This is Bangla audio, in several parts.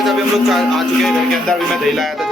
गाइस अभी हम लोग आ चुके हैं घर के अंदर। अभी मैं दही लाया था,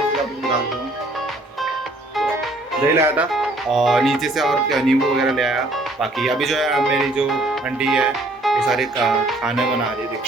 दही लाया था और नीचे से और नींबू वगैरह ले आया। बाकी अभी जो है मेरी जो आंटी है ये सारे खाने बना रही है। देखो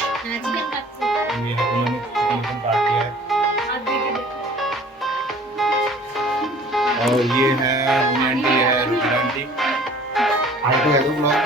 ये उन्होंने चिकन काट दिया है और ये है उन्हें आंटी है रुकना आंटी आपको ऐसा ब्लॉग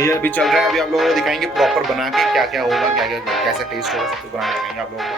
ये अभी चल रहा है। अभी आप लोगों को दिखाएंगे प्रॉपर बना के क्या क्या होगा, क्या क्या कैसा टेस्ट होगा, सब कुछ बना के दिखाएंगे आप लोगों को।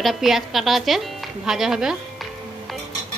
এটা পেঁয়াজ কাটা আছে, ভাজা হবে।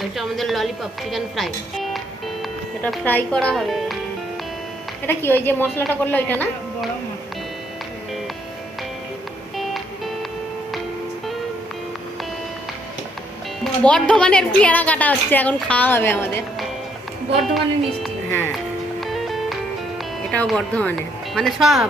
এটা আমাদের ললিপপ চিকেন ফ্রাই, এটা ফ্রাই করা হবে। এটা কি ওই যে মশলাটা করলো এটা না? বড় মশলা। বর্ধমানের পেয়ারা কাটা হচ্ছে, এখন খাওয়া হবে আমাদের। বর্ধমানের মিষ্টি। হ্যাঁ, এটাও বর্ধমানের, মানে সব।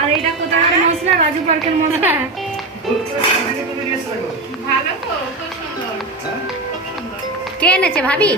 আর এটা কোথাকার মশলা? রাজু পার্কের মশলা। ভালো তো, খুব সুন্দর। কে এনেছে? ভাবি?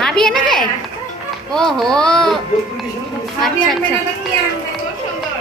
ভাবি এনেছে? ওহো, ভাবি আচ্ছা আনবে আচ্ছা, না তো কি আনবে? খুব সুন্দর।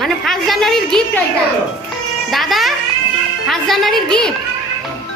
মানে 1 জানুয়ারির গিফট ওইটা। দাদা 1 জানুয়ারির গিফট।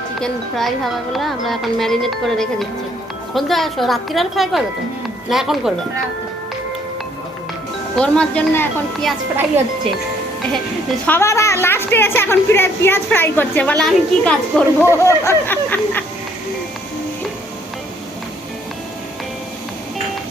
চিকেন ফ্রাই হবে বলে আমরা এখন ম্যারিনেট করে রেখে দিচ্ছি। সন্ধ্যা রাত্রিবেলা ফ্রাই করবে তো না এখন করবে? কোরমার জন্য এখন পেঁয়াজ ফ্রাই হচ্ছে। সবার লাস্টে এসে এখন পেঁয়াজ ফ্রাই করছে, বলে আমি কি কাজ করব।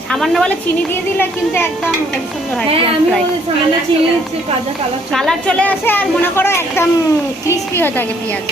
সামান্য বলে চিনি দিয়ে দিলে কিন্তু একদম সুন্দর হয়। হ্যাঁ, আমি সামান্য চিনি কাঁচা কালার চলে আসে আর মনে করো একদম ক্রিস্পি হয়ে থাকে পেঁয়াজ।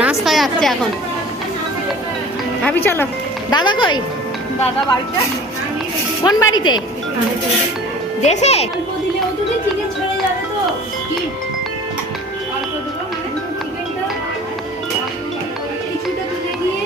নাস্তায় আসছে এখন। ভাবি চলো। দাদা কই? দাদা বাড়িতে। কোন বাড়িতে? দেশে? অল্প দিলে ও তো চিকেন ছেড়ে যাবে তো। কি অল্প দেবো মানে চিকেনটা কিছুটা তুলে দিয়ে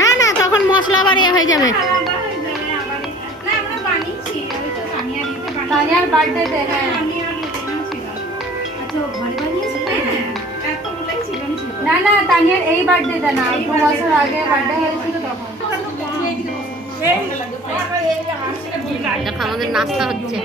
না না, তখন মশলা বাড়িয়ে হয়ে যাবে। তানিয়ার বার্থডে হ্যাঁ। না না, তানিয়ার এই বার্থডেটা না, 2 বছর আগে বার্থডে হয়েছিল তখন। দেখো আমাদের নাস্তা হচ্ছে।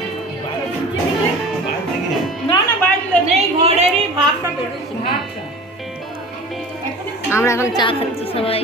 আমরা এখন চা খাচ্ছি সবাই।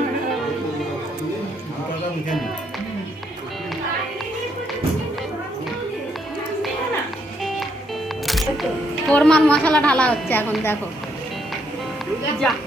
কোরমার মশলা ঢালা হচ্ছে এখন। দেখো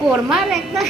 কোরমার একটা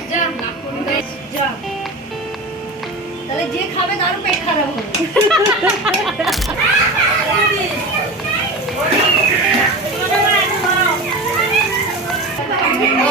তাহলে যে খাবে তারও পেট খারাপ হবে।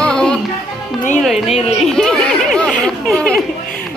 ओहो नहीं रही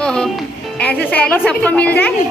ओहो, ऐसे सहेली सबको मिल जाए,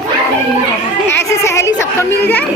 ऐसे सहेली सबको मिल जाए।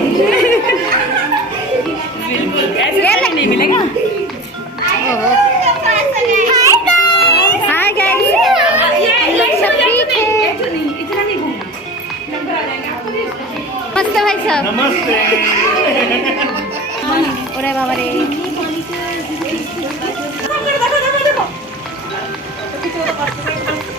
ऐसे नहीं मिलेगा। ओहो, हाय गाइस, सब ठीक है? नमस्ते भाई साहब। नमस्ते। ओरे बाबा रे,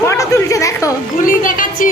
ফটো তুলছে দেখো। গুলি দেখাচ্ছি,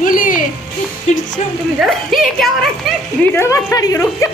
গুলি। ये क्या हो रहा है? वीडियो मत करिए, रुक जा।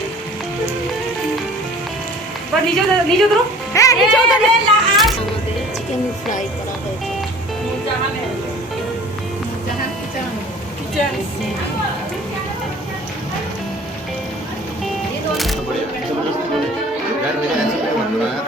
पर नीचे धरो। হ্যাঁ নিচে উঠে দে। আমাদের চিকেন ফ্রাই করা হয়েছে।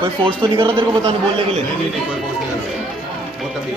कोई फोर्स तो नहीं कर रहा तेरे को बताने बोलने के लिए? नहीं कोई फोर्स नहीं कर रहा, वो तभी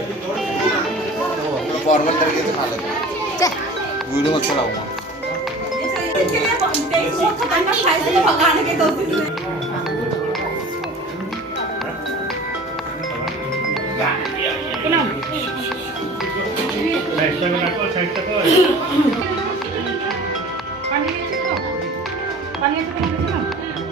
फॉर्मल तरीके से खा लेते हैं। वीडियो मत चलाऊंगा।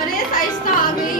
अरे साइज तो आ गई।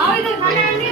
आओ इधर खाने आएंगे।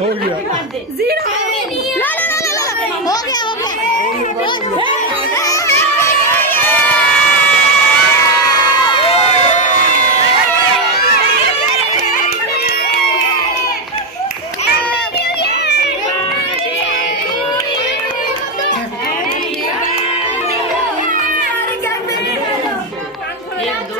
हो गया जीरो ला ला ला ला ला हो गया हो गया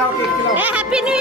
हैप्पी न्यू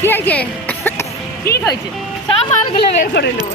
কি হয়েছে ठीक হয়েছে সব মালগুলো বের করে নেবো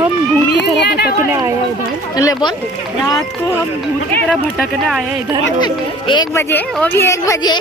हम भूत की तरह भटकने आए हैं इधर ले बोल रात को हम भूत की तरह भटकने आए हैं इधर 1 बजे वो भी 1 बजे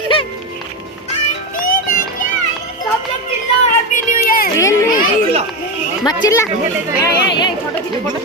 सब लोग चिल्लाओ हैप्पी न्यू ईयर मत चिल्ला फोटो